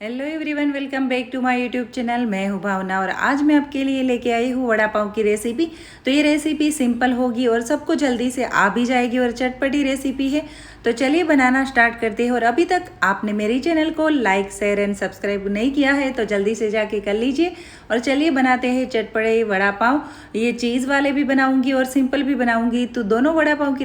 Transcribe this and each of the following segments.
Hello everyone, welcome back to my YouTube channel. मैं हूं भावना और आज मैं आपके लिए लेके आई हूं वड़ा पाव की रेसिपी। तो ये रेसिपी सिंपल होगी और सबको जल्दी से आ भी जाएगी और चटपटी रेसिपी है। तो चलिए बनाना स्टार्ट करते हैं। और अभी तक आपने मेरी चैनल को लाइक शेयर एंड सब्सक्राइब नहीं किया है तो जल्दी से जाके कर लीजिए। और चलिए बनाते हैं चटपटे वड़ा पाव। ये चीज़ वाले भी बनाऊंगी और सिंपल भी बनाऊंगी, तो दोनों वड़ा पाव की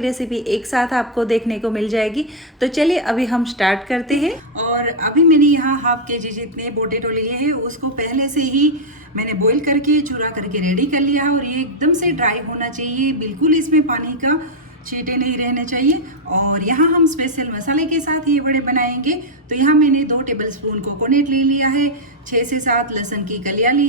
रेसिपी एक साथ आपको देखने को मिल जाएगी। तो चलिए अभी हम स्टार्ट करते हैं। और अभी मैंने यहाँ हाफ केजी जितने पोटैटो लिए हैं उसको पहले से ही मैंने बॉईल करके चूरा करके रेडी कर लिया है। और ये एकदम से ड्राई होना चाहिए, बिल्कुल इसमें पानी का छींटे नहीं रहने चाहिए। और यहाँ हम स्पेशल मसाले के साथ ये बड़े बनाएंगे। तो यहाँ मैंने 2 टेबलस्पून कोकोनट ले लिया है, 6 से 7 लहसुन की कलियाँ ली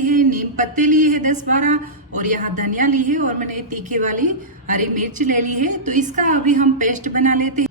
है, नीम पत्ते लिए हैं 10-12, और यहाँ धनिया ली है, और मैंने तीखे वाली हरी मिर्च ले ली है। तो इसका अभी हम पेस्ट बना लेते हैं।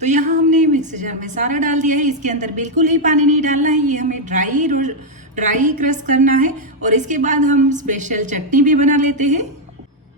तो यहाँ हमने मिक्सर जार में सारा डाल दिया है। इसके अंदर बिल्कुल ही पानी नहीं डालना है, ये हमें ड्राई क्रश करना है। और इसके बाद हम स्पेशल चटनी भी बना लेते हैं।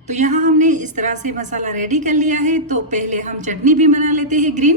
तो यहाँ हमने इस तरह से मसाला रेडी कर लिया है। तो पहले हम चटनी भी बना लेते हैं ग्रीन।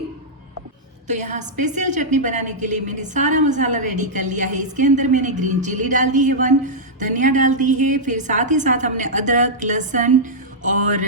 तो यहाँ स्पेशल चटनी बनाने के लिए मैंने सारा मसाला रेडी कर लिया है। इसके अंदर मैंने ग्रीन चिली डाल दी है 1, धनिया डाल दी है, फिर साथ ही साथ हमने अदरक, लहसुन और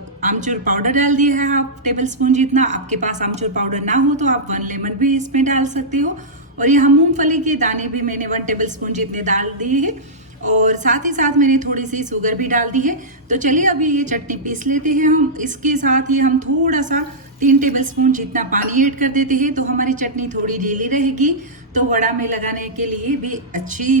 आमचूर पाउडर डाल दिया है 1/2 टेबलस्पून जितना। आपके पास आमचूर पाउडर ना हो तो आप 1 लेमन भी इसमें डाल सकते हो। और यहाँ मूंगफली के दाने भी मैंने 1 टेबलस्पून जितने डाल दिए हैं। और साथ ही साथ मैंने थोड़ी सी शुगर भी डाल दी है। तो चलिए अभी ये चटनी पीस लेते हैं हम। इसके साथ ही हम थोड़ा सा 3 टेबलस्पून जितना पानी ऐड कर देते हैं, तो हमारी चटनी थोड़ी ढीली रहेगी। तो वड़ा में लगाने के लिए भी अच्छी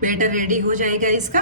बैटर रेडी हो जाएगा इसका।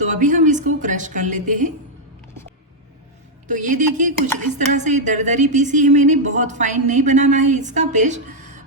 तो अभी हम इसको क्रश कर लेते हैं। तो ये देखिए कुछ इस तरह से दरदरी पीसी है मैंने, बहुत फाइन नहीं बनाना है इसका पेस्ट,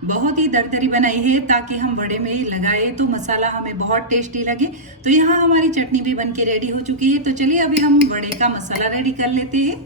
बहुत ही दरदरी बनाई है ताकि हम वड़े में लगाए तो मसाला हमें बहुत टेस्टी लगे। तो यहाँ हमारी चटनी भी बनके रेडी हो चुकी है। तो चलिए अभी हम वड़े का मसाला रेडी कर लेते हैं।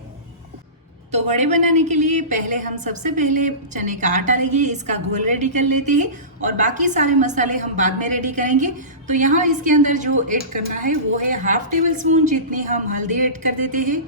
तो वड़े बनाने के लिए पहले हम सबसे पहले चने का आटा लेंगे, इसका घोल रेडी कर लेते हैं। और बाकी सारे मसाले हम बाद में रेडी करेंगे। तो यहाँ इसके अंदर जो ऐड करना है वो है 1/2 टेबलस्पून जितनी हम हल्दी ऐड कर देते हैं,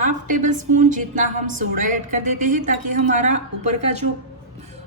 1/2 टेबलस्पून जितना हम सोडा ऐड कर देते हैं ताकि हमारा ऊपर का जो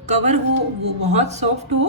कवर हो वो बहुत सॉफ्ट हो।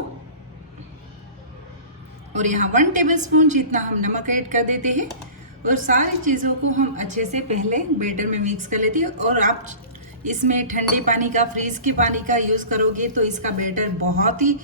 और यहाँ 1 टेबलस्पून जितना हम नमक ऐड कर देते हैं। और सारी चीज़ों को हम अच्छे से पहले बैटर में मिक्स कर लेते हैं। और आप इसमें ठंडे पानी का, फ्रीज के पानी का यूज़ करोगे तो इसका बैटर बहुत ही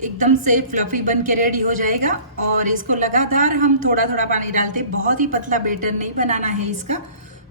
एकदम से फ्लफी बन के रेडी हो जाएगा। और इसको लगातार हम थोड़ा थोड़ा पानी डालते, बहुत ही पतला बैटर नहीं बनाना है इसका।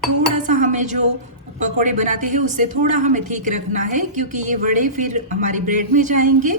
थोड़ा सा हमें जो पकोड़े बनाते हैं उससे थोड़ा हमें ठीक रखना है, क्योंकि ये वड़े फिर हमारी ब्रेड में जाएंगे।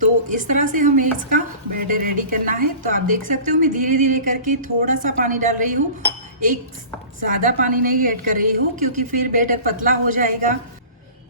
तो इस तरह से हमें इसका बैटर रेडी करना है। तो आप देख सकते हो मैं धीरे धीरे करके थोड़ा सा पानी डाल रही हूँ, एक ज़्यादा पानी नहीं ऐड कर रही हूँ क्योंकि फिर बैटर पतला हो जाएगा।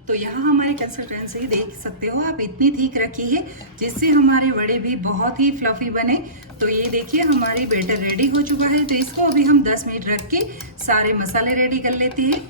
तो यहाँ हमारी कंसिस्टेंसी देख सकते हो आप, इतनी ठीक रखी है जिससे हमारे वड़े भी बहुत ही फ्लफी बने। तो ये देखिए हमारी बैटर रेडी हो चुका है। तो इसको अभी हम 10 मिनट रख के सारे मसाले रेडी कर लेते हैं।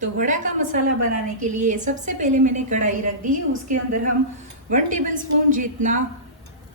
तो वड़ा का मसाला बनाने के लिए सबसे पहले मैंने कढ़ाई रख दी है, उसके अंदर हम 1 टेबलस्पून जितना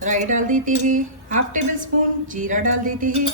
राई डाल देते हैं, 1/2 टेबलस्पून जीरा डाल देते हैं,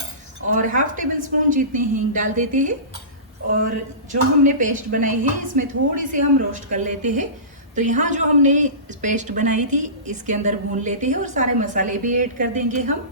और 1/2 टेबलस्पून जितनी हींग डाल देते हैं। और जो हमने पेस्ट बनाई है इसमें थोड़ी सी हम रोस्ट कर लेते हैं। तो यहाँ जो हमने पेस्ट बनाई थी इसके अंदर भून लेते हैं और सारे मसाले भी ऐड कर देंगे हम।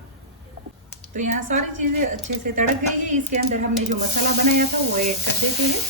तो यहाँ सारी चीज़ें अच्छे से तड़क गई है। इसके अंदर हमने जो मसाला बनाया था वो ऐड कर देते हैं।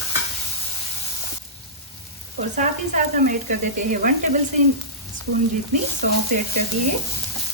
और साथ ही साथ हम ऐड कर देते हैं 1 टेबलस्पून जितनी सौंफ ऐड कर दी है।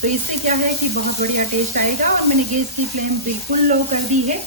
तो इससे क्या है कि बहुत बढ़िया टेस्ट आएगा। और मैंने गैस की फ्लेम बिल्कुल लो कर दी है।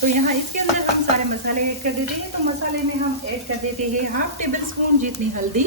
तो यहाँ इसके अंदर हम सारे मसाले ऐड कर देते हैं। तो मसाले में हम ऐड कर देते हैं 1/2 टेबलस्पून जितनी हल्दी,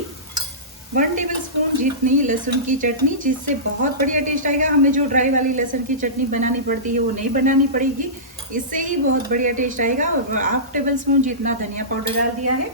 1 टेबलस्पून जितनी लहसुन की चटनी, जिससे बहुत बढ़िया टेस्ट आएगा। हमें जो ड्राई वाली लहसुन की चटनी बनानी पड़ती है वो नहीं बनानी पड़ेगी, इससे ही बहुत बढ़िया टेस्ट आएगा। और 1/2 टेबलस्पून जितना धनिया पाउडर डाल दिया है।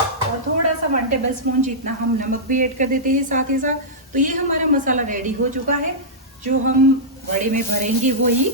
और थोड़ा सा 1 टेबलस्पून जितना हम नमक भी ऐड कर देते हैं साथ ही साथ। तो ये हमारा मसाला रेडी हो चुका है, जो हम वड़े में भरेंगे वही।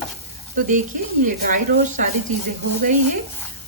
तो देखिए ये ड्राई रोस्ट सारी चीज़ें हो गई है।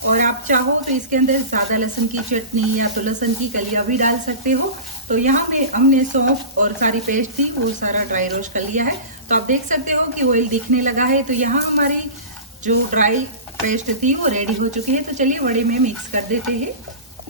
और आप चाहो तो इसके अंदर ज़्यादा लहसुन की चटनी या तो लहसुन की कलियाँ भी डाल सकते हो। तो यहाँ में हमने सौंफ और सारी पेस्ट थी वो सारा ड्राई रोस्ट कर लिया है। तो आप देख सकते हो कि ऑयल दिखने लगा है। तो यहाँ हमारी जो ड्राई पेस्ट थी वो रेडी हो चुकी है। तो चलिए वड़े में मिक्स कर देते हैं।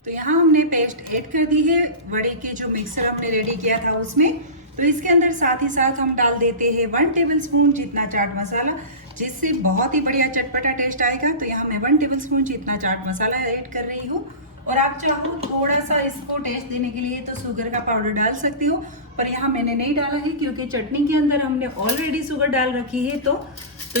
तो यहाँ हमने पेस्ट ऐड कर दी है वड़े के जो मिक्सर हमने रेडी किया था उसमें। तो इसके अंदर साथ ही साथ हम डाल देते हैं 1 टेबलस्पून जितना चाट मसाला, जिससे बहुत ही बढ़िया चटपटा टेस्ट आएगा। तो यहाँ मैं 1 टेबलस्पून जितना चाट मसाला ऐड कर रही हूँ। और आप चाहो थोड़ा सा इसको टेस्ट देने के लिए तो शुगर का पाउडर डाल सकती हो, पर यहाँ मैंने नहीं डाला है क्योंकि चटनी के अंदर हमने ऑलरेडी शुगर डाल रखी है। तो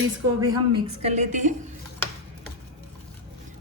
इसको अभी हम मिक्स कर लेते हैं।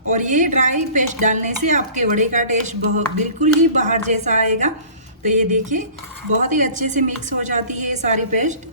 और ये ड्राई पेस्ट डालने से आपके वड़े का टेस्ट बिल्कुल ही बाहर जैसा आएगा। तो ये देखिए बहुत ही अच्छे से मिक्स हो जाती है सारी पेस्ट।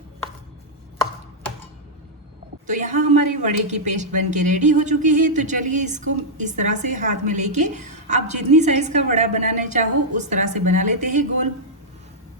तो यहाँ हमारी वड़े की पेस्ट बन के रेडी हो चुकी है। तो चलिए इसको इस तरह से हाथ में लेके आप जितनी साइज का वड़ा बनाना चाहो उस तरह से बना लेते हैं गोल।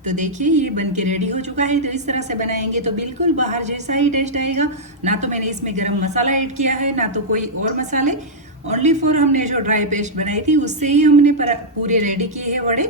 तो देखिए ये बन के रेडी हो चुका है। तो इस तरह से बनाएंगे तो बिल्कुल बाहर जैसा ही टेस्ट आएगा। ना तो मैंने इसमें गरम मसाला ऐड किया है, ना तो कोई और मसाले, ओनली फॉर हमने जो ड्राई पेस्ट बनाई थी उससे ही हमने पूरे रेडी किए हैं वड़े।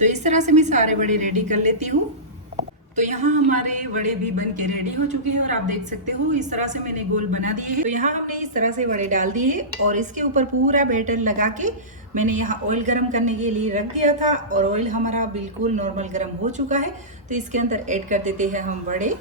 तो इस तरह से मैं सारे वड़े रेडी कर लेती हूँ। तो यहाँ हमारे वड़े भी बन के रेडी हो चुके हैं और आप देख सकते हो इस तरह से मैंने गोल बना दिए हैं। तो यहाँ हमने इस तरह से वड़े डाल दिए हैं और इसके ऊपर पूरा बैटर लगा के मैंने यहाँ ऑयल गरम करने के लिए रख दिया था और ऑयल हमारा बिल्कुल नॉर्मल गरम हो चुका है। तो इसके अंदर ऐड कर देते हैं हम वड़े।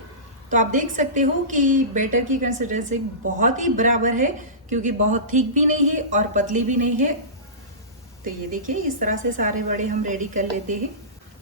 तो आप देख सकते हो कि बैटर की कंसिस्टेंसी बहुत ही बराबर है, क्योंकि बहुत थिक भी नहीं है और पतली भी नहीं है। तो ये देखिए इस तरह से सारे वड़े हम रेडी कर लेते हैं।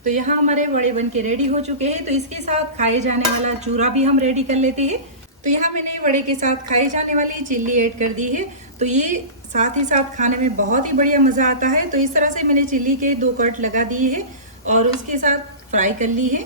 तो यहाँ हमारे वड़े बन के रेडी हो चुके हैं। तो इसके साथ खाए जाने वाला चूरा भी हम रेडी कर लेते हैं। तो यहाँ मैंने वड़े के साथ खाई जाने वाली चिल्ली ऐड कर दी है। तो ये साथ ही साथ खाने में बहुत ही बढ़िया मज़ा आता है। तो इस तरह से मैंने चिल्ली के 2 कट लगा दिए हैं और उसके साथ फ्राई कर ली है।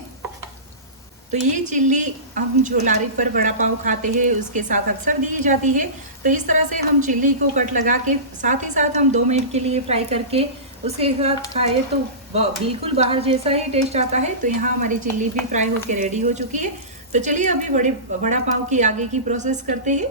तो ये चिल्ली हम जो लारी पर वड़ा पाव खाते हैं उसके साथ अक्सर दी जाती है। तो इस तरह से हम चिल्ली को कट लगा के साथ ही साथ हम 2 मिनट के लिए फ्राई करके उसके साथ खाए तो बिल्कुल बाहर जैसा ही टेस्ट आता है। तो यहाँ हमारी चिल्ली भी फ्राई होकर रेडी हो चुकी है। तो चलिए अभी वड़ा पाव की आगे की प्रोसेस करते हैं।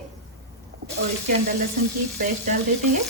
और इसके अंदर लहसुन की पेस्ट डाल देते हैं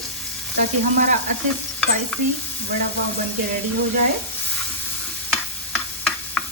ताकि हमारा अच्छे स्पाइसी वड़ा पाव बन के रेडी हो जाए।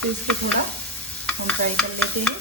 तो इसको थोड़ा हम फ्राई कर लेते हैं।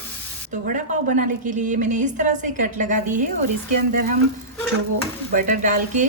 तो वड़ा पाव बनाने के लिए मैंने इस तरह से कट लगा दी है और इसके अंदर हम जो बटर डाल के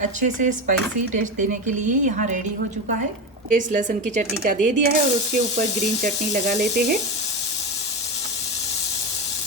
अच्छे से स्पाइसी टेस्ट देने के लिए यहाँ रेडी हो चुका है। इस लहसुन की चटनी का दे दिया है और उसके ऊपर ग्रीन चटनी लगा लेते हैं।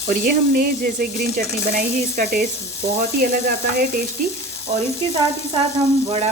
और ये हमने जैसे ग्रीन चटनी बनाई है इसका टेस्ट बहुत ही अलग आता है, टेस्टी। और इसके साथ ही साथ हम वड़ा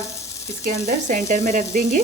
इसके अंदर सेंटर में रख देंगे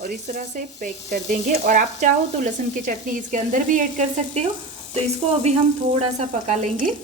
और इस तरह से पैक कर देंगे। और आप चाहो तो लहसुन की चटनी इसके अंदर भी ऐड कर सकते हो। तो इसको अभी हम थोड़ा सा पका लेंगे।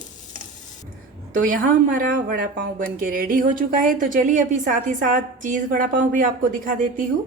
तो यहाँ हमारा वड़ा पाव बन के रेडी हो चुका है। तो चलिए अभी साथ ही साथ चीज़ वड़ा पाव भी आपको दिखा देती हूँ।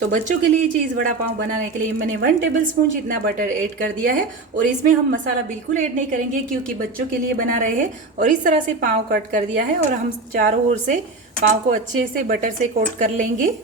तो बच्चों के लिए चीज़ वड़ा पाव बनाने के लिए मैंने 1 टेबलस्पून जितना बटर ऐड कर दिया है। और इसमें हम मसाला बिल्कुल ऐड नहीं करेंगे क्योंकि बच्चों के लिए बना रहे हैं। और इस तरह से पाव कट कर दिया है और हम चारों ओर से पाव को अच्छे से बटर से कोट कर लेंगे।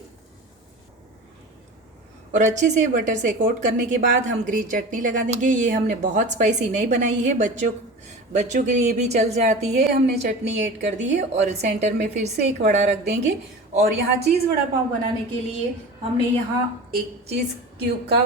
और अच्छे से बटर से कोट करने के बाद हम ग्रीन चटनी लगा देंगे। ये हमने बहुत स्पाइसी नहीं बनाई है, बच्चों के लिए भी चल जाती है। हमने चटनी ऐड कर दी है और सेंटर में फिर से एक वड़ा रख देंगे। और यहाँ चीज़ वड़ा पाव बनाने के लिए हमने यहाँ एक चीज़ क्यूब का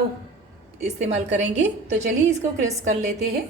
इस्तेमाल करेंगे। तो चलिए इसको क्रश कर लेते हैं।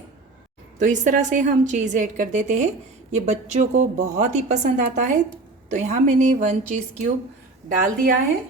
तो इस तरह से हम चीज़ ऐड कर देते हैं। ये बच्चों को बहुत ही पसंद आता है। तो यहाँ मैंने 1 चीज़ क्यूब डाल दिया है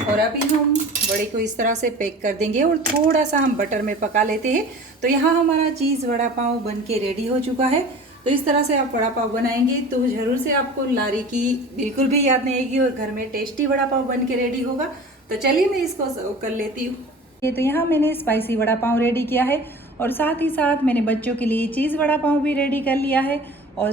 और अभी हम वड़े को इस तरह से पैक कर देंगे और थोड़ा सा हम बटर में पका लेते हैं। तो यहाँ हमारा चीज़ वड़ा पाव बन के रेडी हो चुका है। तो इस तरह से आप वड़ा पाव बनाएंगे तो ज़रूर से आपको लारी की बिल्कुल भी याद नहीं आएगी और घर में टेस्टी वड़ा पाव बन के रेडी होगा। तो चलिए मैं इसको सर्व कर लेती हूँ। तो यहाँ मैंने स्पाइसी वड़ा पाव रेडी किया है और साथ ही साथ मैंने बच्चों के लिए चीज़ वड़ा पाव भी रेडी कर लिया है। और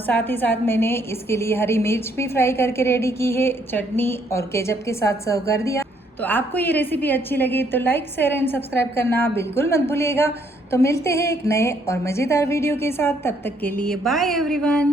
साथ ही साथ मैंने इसके लिए हरी मिर्च भी फ्राई करके रेडी की है, चटनी और केचप के साथ सर्व कर दिया। तो आपको ये रेसिपी अच्छी लगी तो लाइक, शेयर एंड सब्सक्राइब करना बिल्कुल मत भूलिएगा। तो मिलते हैं एक नए और मज़ेदार वीडियो के साथ। तब तक के लिए बाय एवरीवन।